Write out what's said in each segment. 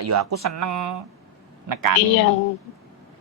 Mbak, yo aku seneng Iya, nekani.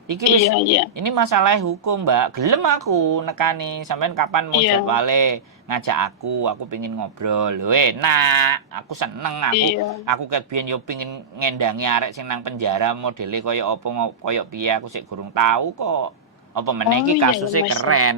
Iki wis iya, iya, ini masalah hukum, Mbak. Gelem aku nekani. Sampean kapan mau iya, jadwale ngajak aku pingin ngobrol. Lho enak, aku seneng aku. iya. Aku ket biyen yo pingin ngendangi arek sing nang penjara modele kaya apa kaya piye aku sik gurung tahu kok. Apa meneh Oh iki iya ya kasusnya Mas ya. keren.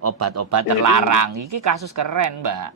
Obat-obat Mm-mm. terlarang. Iki kasus keren, Mbak.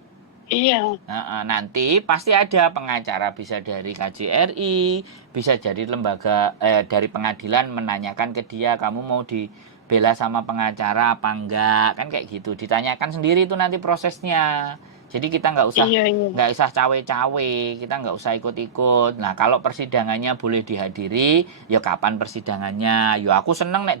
Iya, Heeh, nanti pasti ada pengacara bisa dari KJRI, bisa jadi lembaga dari pengadilan menanyakan ke dia kamu mau dibela sama pengacara apa enggak kan kayak gitu ditanyakan sendiri itu nanti prosesnya. Jadi kita iya, iya. nggak usah cawe-cawe, kita nggak usah ikut-ikut. Nah kalau persidangannya boleh dihadiri, ya kapan persidangannya? Ya aku seneng nek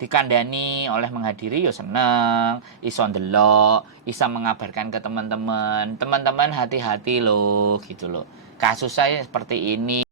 dikandani oleh menghadiri, ya seneng. Iso ndelok, bisa mengabarkan ke teman-teman. Teman-teman hati-hati loh, gitu loh. Kasus saya seperti ini.